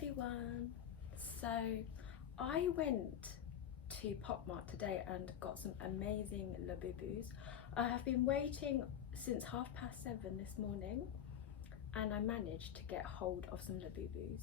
everyone. So I went to Pop Mart today and got some amazing Labubus. I have been waiting since 7:30 this morning and I managed to get hold of some Labubus.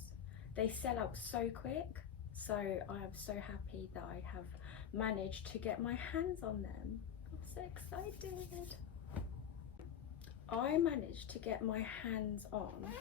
They sell out so quick, so I am so happy that I have managed to get my hands on them. I'm so excited. I managed to get my hands on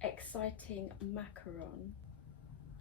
exciting macaron.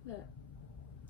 Look,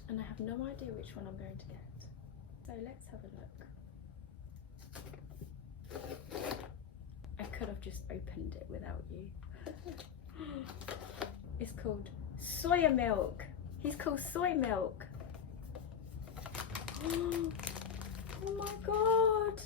and I have no idea which one I'm going to get. So let's have a look. I could have just opened it without you. It's called soya milk. He's called soy milk. Oh my god.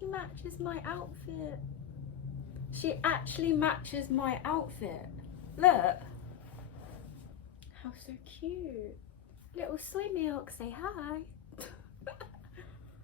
She matches my outfit. She actually matches my outfit. Look. How so cute. Little soy milk, say hi.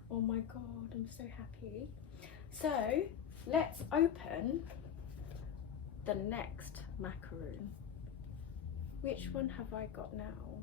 Oh my god, I'm so happy. So, let's open the next macaroon. Which one have I got now?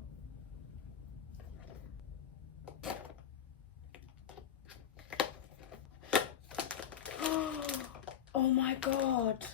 Oh my god.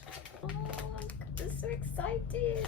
Oh, I'm so excited.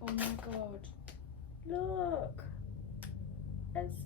Oh my god. Look. There's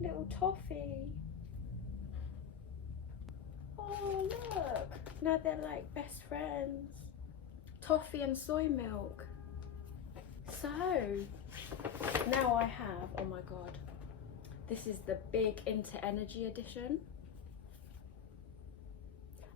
little toffee. Oh look. Now they're like best friends. Toffee and soy milk. So now I have, oh my god. This is the big Into Energy edition.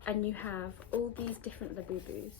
And you have all these different Labubus.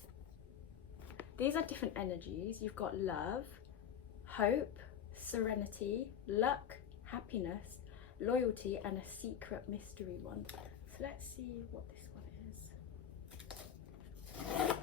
These are different energies. You've got love, hope, serenity, luck, happiness, loyalty, and a secret mystery one. So let's see what this one is.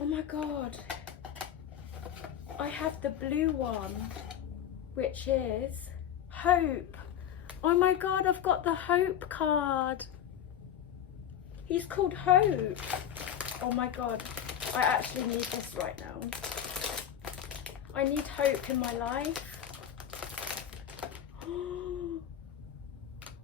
Oh my god. I have the blue one, which is hope. Oh my god, I've got the hope card. He's called Hope. Oh my god, I actually need this right now. I need hope in my life.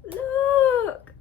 Look!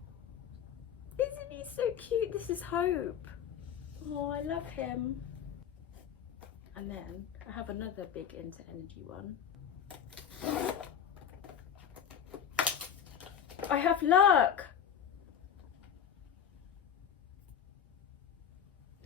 Isn't he so cute? This is Hope. Oh, I love him. And then I have another big Into Energy one. I have luck.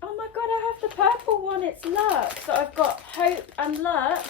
Oh my god, I have the purple one, it's luck. So I've got hope and luck,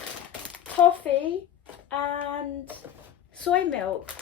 toffee and soy milk.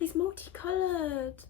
He's multicoloured.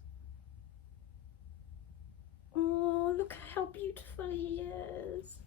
Oh, look how beautiful he is.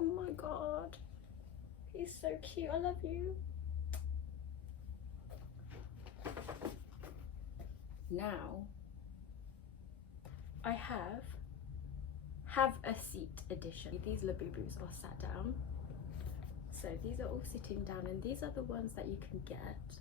Oh my god. He's so cute. I love you. Now, I have a seat edition. These Labubus are sat down. So these are all sitting down and these are the ones that you can get.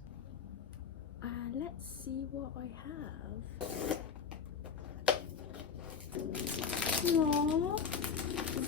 And let's see what I have. Aww,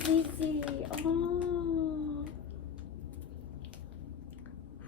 Zizi, oh.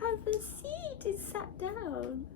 Have a seat, it's sat down.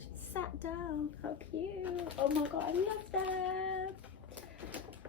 She sat down, how cute. Oh my god, I love them.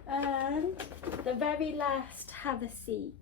And the very last, have a seat.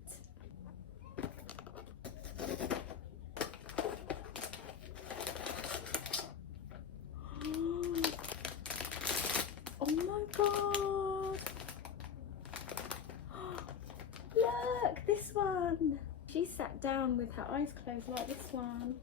Oh my god. Look, this one. She sat down with her eyes closed like this one.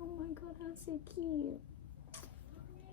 Oh my god, how so cute.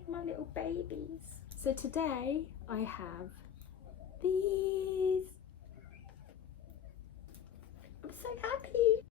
My little babies. So today I have these. I'm so happy.